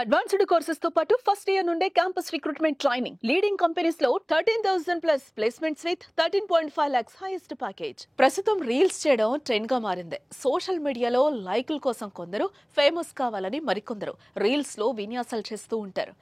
Advanced courses తో పాటు first year నుండే campus recruitment training leading companies లో 13,000 plus placements with 13.5 lakhs highest package. ప్రస్తుతం రీల్స్ చేయడం ట్రెండ్ గా మారింది. సోషల్ మీడియాలో లైకుల కోసం కొందరు, ఫేమస్ కావాలని మరికొందరు రీల్స్ లో విన్యాసాలు చేస్తూ ఉంటారు.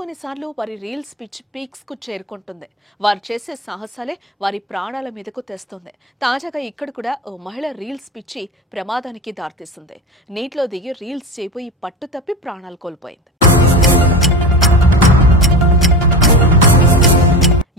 కొన్నిసార్లు వారి రీల్స్ పిచ్ పీక్స్ కు చేరుకుంటుంది. వారు చేసే సాహసాలే వారి ప్రాణాల మీదకు తెస్తుంది. తాజాగా ఇక్కడ కూడా ఓ మహిళ రీల్స్ పిచ్చి ప్రమాదానికి దారితీస్తుంది. నీటిలో దిగి రీల్స్ చేయబోయి పట్టు తప్పి ప్రాణాలు కోల్పోయింది.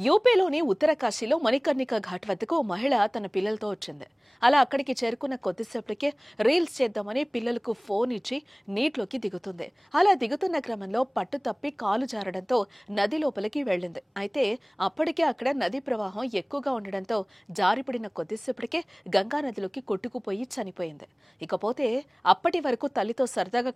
యూపీలోని ఉత్తరకాశీలో మణికర్ణిక ఘాట్ వద్దకు మహిళ తన పిల్లలతో వచ్చింది. అలా అక్కడికి చేరుకున్న కొద్దిసేపటికే రీల్స్ చేద్దామని పిల్లలకు ఫోన్ ఇచ్చి నీటిలోకి దిగుతుంది. అలా దిగుతున్న క్రమంలో పట్టు తప్పి కాలు జారడంతో నది లోపలికి వెళ్ళింది. అయితే అప్పటికే అక్కడ నదీ ప్రవాహం ఎక్కువగా ఉండడంతో జారిపడిన కొద్దిసేపటికే గంగా నదిలోకి కొట్టుకుపోయి చనిపోయింది. ఇకపోతే అప్పటి వరకు తల్లితో సరదాగా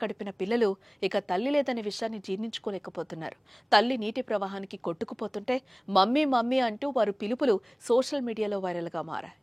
గడిపిన పిల్లలు ఇక తల్లి లేదనే విషయాన్ని జీర్ణించుకోలేకపోతున్నారు. తల్లి నీటి ప్రవాహానికి కొట్టుకుపోతుంటే మమ్మీ మమ్మీ అంటూ వారు పిలుపులు సోషల్ మీడియాలో వైరల్ గా మారాయి.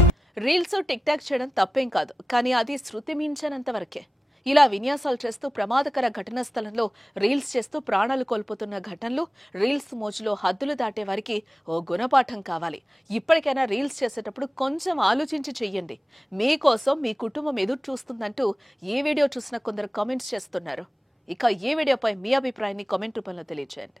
రీల్స్ టిక్ టాక్ చేయడం తప్పేం కాదు, కానీ అది శృతి మించనంత వరకే. ఇలా విన్యాసాలు చేస్తూ ప్రమాదకర ఘటనా స్థలంలో రీల్స్ చేస్తూ ప్రాణాలు కోల్పోతున్న ఘటనలు, రీల్స్ మోజులో హద్దులు దాటే వారికి ఓ గుణపాఠం కావాలి. ఇప్పటికైనా రీల్స్ చేసేటప్పుడు కొంచెం ఆలోచించి చెయ్యండి. మీకోసం మీ కుటుంబం ఎదురు చూస్తుందంటూ ఈ వీడియో చూసిన కొందరు కామెంట్స్ చేస్తున్నారు. ఇక ఈ వీడియోపై మీ అభిప్రాయాన్ని కామెంట్ రూపంలో తెలియజేయండి.